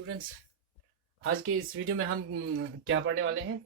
Students, आज के इस वीडियो में हम क्या पढ़ने वाले हैं।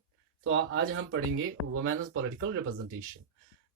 तो आज हम पढ़ेंगे वुमेन्स पॉलिटिकल रिप्रेजेंटेशन।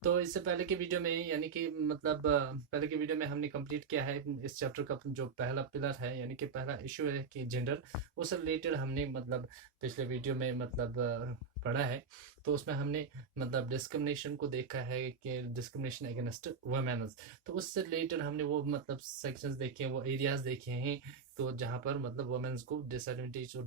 तो इससे पहले के वीडियो में यानी कि मतलब पहले के वीडियो में हमने कंप्लीट किया है इस चैप्टर का जो पहला पिलर है यानी कि पहला इशू है कि जेंडर, उससे रिलेटेड हमने मतलब पिछले वीडियो में मतलब पढ़ा है। तो उसमें हमने मतलब डिस्क्रिमिनेशन को देखा है कि डिस्क्रिमिनेशन अगेंस्ट वुमेन्स। तो उससे रिलेटेड हमने वो मतलब सेक्शंस देखे हैं, वो एरियाज देखे हैं तो जहाँ पर मतलब वुमेन्स को डिसएडवांटेज और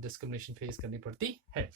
डिस्क्रिमिनेशन फेस करनी पड़ती है।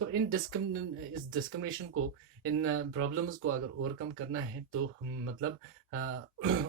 तो इस डिस्क्रिमिनेशन को, इन प्रॉब्लम्स को अगर ओवरकम करना है तो हम मतलब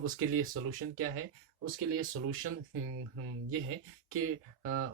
उसके लिए सोल्यूशन क्या है। उसके लिए सोल्यूशन ये है कि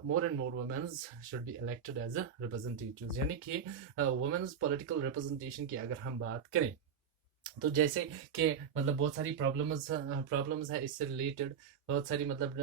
more and more womens should be elected as a representatives, यानी कि वुमेन्स पॉलिटिकल रिप्रेजेंटेशन की अगर हम बात करें तो जैसे कि मतलब बहुत सारी प्रॉब्लम्स है इससे रिलेटेड, बहुत सारी मतलब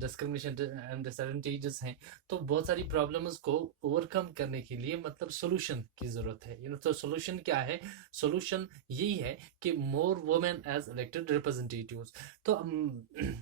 डिस्क्रिमिनेशन एंड डिसएडवांटेजेस हैं। तो बहुत सारी प्रॉब्लम्स को ओवरकम करने के लिए मतलब सोल्यूशन की ज़रूरत है। तो सोल्यूशन क्या है? सोल्यूशन यही है कि more women as elected representatives. तो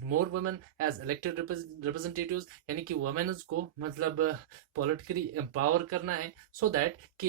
more women as elected representatives यानी कि वुमेन्स को मतलब पॉलिटिकली एम्पावर करना है, सो दैट कि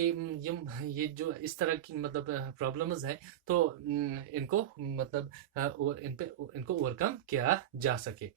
ये जो इस तरह की मतलब प्रॉब्लम्स है तो इनको मतलब और इन पे इनको ओवरकम किया जा सके।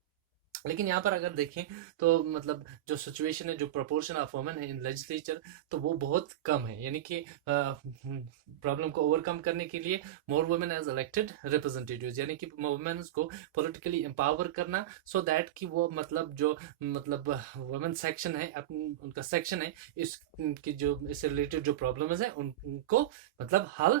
लेकिन यहाँ पर अगर देखें तो मतलब जो सिचुएशन है, जो प्रोपोर्शन ऑफ वुमेन है इन लेजिस्लेचर, तो वो बहुत कम है। यानी कि प्रॉब्लम को ओवरकम करने के लिए more women as elected representatives यानी कि वुमेन्स को पॉलिटिकली एम्पावर करना, सो दैट कि वो मतलब जो मतलब वुमेन सेक्शन है, उनका सेक्शन है, इसकी जो इससे रिलेटेड जो प्रॉब्लम्स है उनको मतलब हल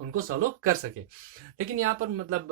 उनको सॉल्व कर सके। लेकिन यहाँ पर मतलब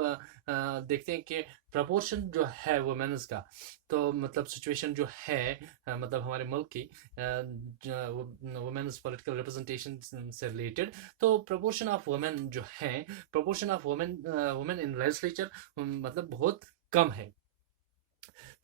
देखते हैं कि प्रपोर्शन जो है वुमेन्स का, तो मतलब सिचुएशन जो है मतलब हमारे मुल्क की वुमेन्स पॉलिटिकल रिप्रेजेंटेशन से रिलेटेड, तो प्रपोर्शन ऑफ वुमेन जो है, proportion of women women in legislature मतलब बहुत कम है।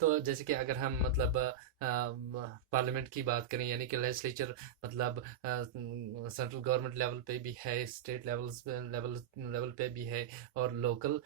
तो जैसे कि अगर हम मतलब पार्लियामेंट की बात करें यानी कि लेजिस्लेचर मतलब सेंट्रल गवर्नमेंट लेवल पे भी है, स्टेट लेवल पे भी है और लोकल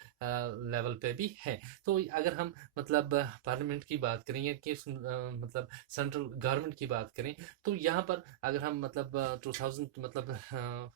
लेवल पे भी है। तो अगर हम मतलब पार्लियामेंट की बात करें या कि मतलब सेंट्रल गवर्नमेंट की बात करें, तो यहाँ पर अगर हम मतलब 2000 मतलब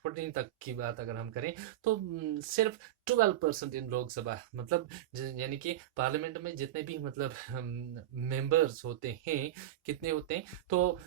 14 तक की बात अगर हम करें तो सिर्फ 12% इन लोकसभा मतलब यानी कि पार्लियामेंट में जितने भी मतलब मेंबर्स होते हैं, कितने होते हैं तो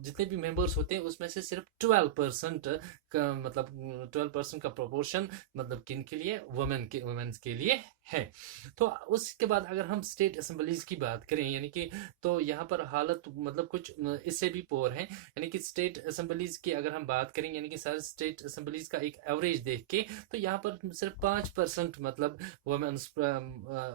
जितने भी मेंबर्स होते हैं उसमें से सिर्फ 12% का मतलब 12% का प्रोपोर्शन मतलब किन के लिए, वुमेन्स के लिए है। तो उसके बाद अगर हम स्टेट असेंबलीज की बात करें यानी कि, तो यहाँ पर हालत मतलब कुछ इससे भी पोर है। यानी कि स्टेट असेंबलीज की अगर हम बात करें यानी कि सारे स्टेट असेंबलीज का एक एवरेज देख के, तो यहाँ पर सिर्फ 5% मतलब वुमेन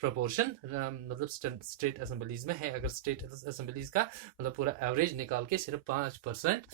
प्रोपोर्शन मतलब स्टेट असेंबलीज में है। अगर स्टेट असेंबलीज का मतलब पूरा एवरेज निकाल के सिर्फ 5%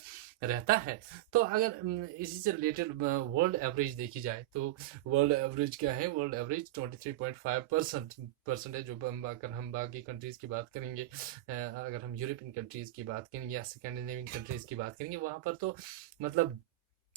रहता है। तो अगर इसी से रिलेटेड वर्ल्ड एवरेज देखी जाए तो वर्ल्ड एवरेज क्या है? वर्ल्ड एवरेज 23.5% है। जो अगर हम बाकी कंट्रीज की बात करेंगे, अगर हम यूरोपियन कंट्रीज की बात करेंगे या स्कैंडिनेवियन कंट्रीज की बात करेंगे, वहां पर तो मतलब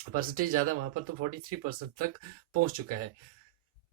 परसेंटेज ज़्यादा, वहां पर तो 43% तक पहुंच चुका है।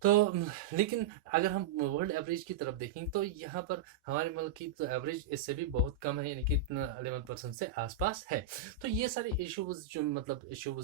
तो लेकिन अगर हम वर्ल्ड एवरेज की तरफ देखें तो यहाँ पर हमारे मुल्क की तो एवरेज इससे भी बहुत कम है, यानी कि 11% से आसपास है। तो ये सारे इश्यूज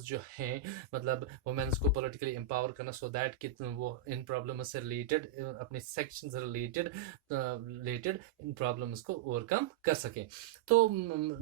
जो हैं मतलब वुमेन्स को पॉलिटिकली एम्पावर करना, सो दैट कि वो इन प्रॉब्लम से रिलेटेड, अपने सेक्शन से रिलेटेड इन प्रॉब्लम्स को ओवरकम कर सके। तो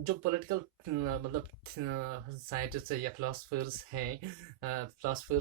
जो पॉलिटिकल मतलब साइंटिस्ट है या फिलोसफर्स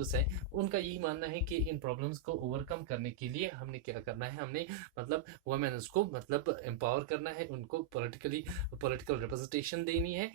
हैं, उनका यही मानना है कि इन प्रॉब्लम्स को ओवरकम करने के लिए हमने क्या करना है, हमने मतलब वुमेन्स को मतलब एम्पावर करना है, उनको पॉलिटिकल रिप्रेजेंटेशन देनी है।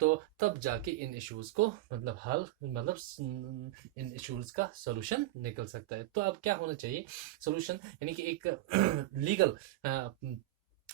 तो तब जाके इन इश्यूज को मतलब हल मतलब इन इश्यूज का सोल्यूशन निकल सकता है। तो अब क्या होना चाहिए सोल्यूशन, यानी कि एक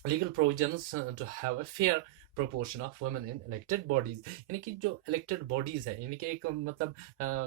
legal provisions to have a fair proportion of women in elected bodies. यानी कि जो इलेक्टेड बॉडीज है यानी कि एक मतलब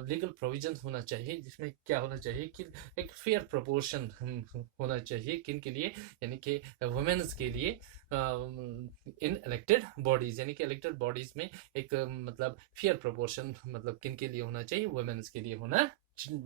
लीगल प्रोविजन होना चाहिए जिसमें क्या होना चाहिए कि एक फेयर प्रोपोर्शन होना चाहिए किन के लिए, यानी कि वुमेन्स के लिए इन इलेक्टेड बॉडीज। यानी कि इलेक्टेड बॉडीज में एक मतलब फेयर प्रोपोर्शन मतलब किन के लिए होना चाहिए, वुमेन्स के लिए होना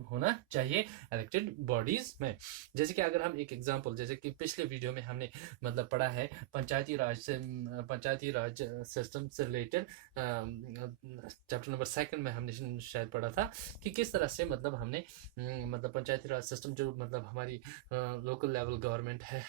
होना चाहिए इलेक्टेड बॉडीज में। जैसे कि अगर हम एक एग्जांपल, जैसे कि पिछले वीडियो में हमने मतलब पढ़ा है पंचायती राज सिस्टम से रिलेटेड, चैप्टर नंबर 2 में हमने शायद पढ़ा था कि किस तरह से मतलब हमने मतलब पंचायती राज सिस्टम जो मतलब हमारी लोकल लेवल गवर्नमेंट है,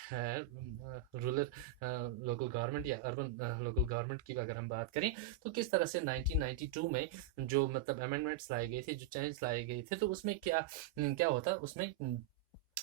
रूरल लोकल गवर्नमेंट या अर्बन लोकल गवर्नमेंट की अगर हम बात करें, तो किस तरह से 1992 में जो मतलब अमेंडमेंट्स लाए गए थे, जो चेंज लाए गए थे, तो उसमें क्या होता, उसमें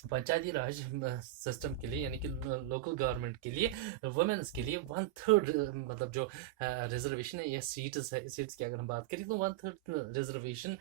पंचायती राज सिस्टम के लिए यानी कि लोकल गवर्नमेंट के लिए वुमेन्स के लिए 1/3 मतलब जो रिजर्वेशन है या सीट्स की अगर हम बात करें तो 1/3 रिजर्वेशन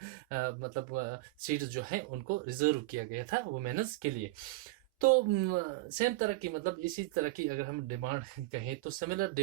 मतलब सीट्स जो है उनको रिजर्व किया गया था वुमेन्स के लिए। तो सेम तरह की मतलब इसी तरह की अगर हम डिमांड कहें तो सिमिलर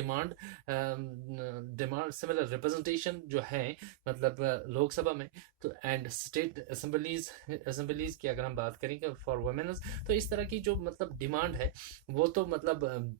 सिमिलर रिप्रेजेंटेशन जो है मतलब लोकसभा में तो एंड स्टेट असेंबलीज की अगर हम बात करें फॉर वुमेन्स, तो इस तरह की जो मतलब डिमांड है वो तो मतलब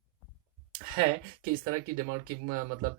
है कि इस तरह की डिमांड की मतलब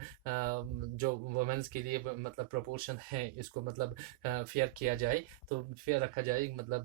जो वुमेन्स के लिए मतलब प्रोपोर्शन है इसको मतलब फेयर किया जाए, तो फेयर रखा जाए मतलब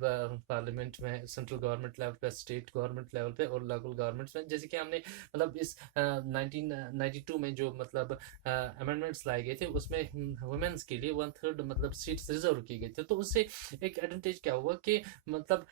पार्लियामेंट में, सेंट्रल गवर्नमेंट लेवल पे, स्टेट गवर्नमेंट लेवल पे और लोकल गवर्नमेंट्स में। जैसे कि हमने मतलब इस 1992 में जो मतलब अमेंडमेंट्स लाए गए थे उसमें वुमेन्स के लिए 1/3 मतलब सीट्स रिजर्व की गई थी। तो उससे एक एडवांटेज क्या हुआ कि मतलब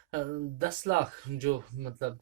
10 लाख जो मतलब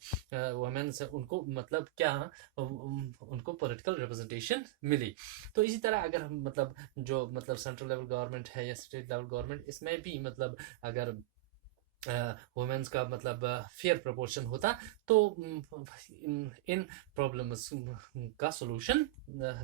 वुमेन्स है उनको मतलब क्या उनको पॉलिटिकल रिप्रेजेंटेशन मिली। तो इसी तरह अगर हम मतलब जो मतलब सेंट्रल लेवल गवर्नमेंट है या स्टेट लेवल गवर्नमेंट, इसमें भी मतलब अगर वुमेन्स का मतलब फेयर प्रोपोर्शन होता तो इन प्रॉब्लम्स का सॉल्यूशन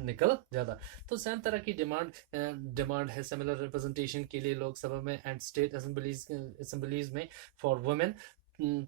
निकल जाता। तो सेम तरह की डिमांड है सिमिलर रिप्रेजेंटेशन के लिए लोकसभा में एंड स्टेट असेंबलीज में फॉर वुमेन।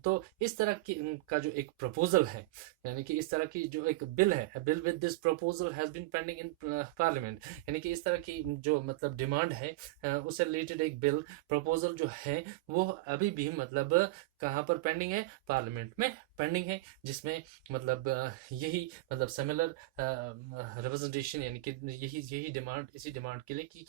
तो इस तरह की का जो एक प्रपोजल है, यानी कि इस तरह की जो एक बिल है, bill with this proposal has been pending in parliament, यानी कि इस तरह की जो मतलब डिमांड है उससे रिलेटेड एक बिल प्रपोजल जो है वो अभी भी मतलब कहाँ पर पेंडिंग है, पार्लियामेंट में पेंडिंग है, जिसमें मतलब यही मतलब सिमिलर रिप्रेजेंटेशन यानी कि यही डिमांड, इसी डिमांड के लिए कि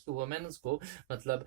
वुमेन्स को मतलब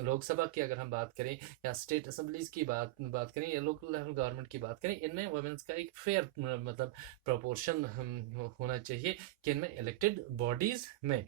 लोकसभा की अगर हम बात करें या स्टेट असेंबलीज की बात करें या लोकल लेवल गवर्नमेंट की बात करें, इनमें वुमेन्स का एक फेयर मतलब प्रोपोर्शन होना चाहिए कि इनमें इलेक्टेड बॉडीज में।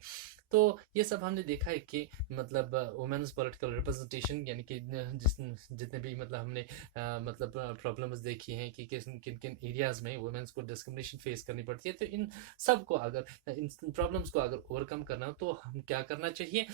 तो ये सब हमने देखा है कि मतलब वुमेन्स पॉलिटिकल रिप्रेजेंटेशन यानी कि जितने भी मतलब हमने मतलब प्रॉब्लम्स देखी हैं कि किन किन एरियाज में वुमेन्स को डिस्क्रिमिनेशन फेस करनी पड़ती है, तो इन सब को अगर इन प्रॉब्लम्स को अगर ओवरकम करना हो तो हम क्या करना चाहिए,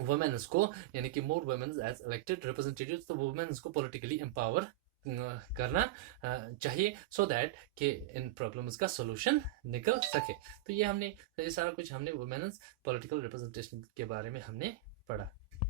वुमेन्स को यानी कि मोर वुमेन्स एज इलेक्टेड रिप्रेजेंटेटिव्स, तो वुमेन्स को पॉलिटिकली एम्पावर करना चाहिए सो दैट कि इन प्रॉब्लम्स का सॉल्यूशन निकल सके। तो ये सारा कुछ हमने वुमेन्स पॉलिटिकल रिप्रेजेंटेशन के बारे में हमने पढ़ा।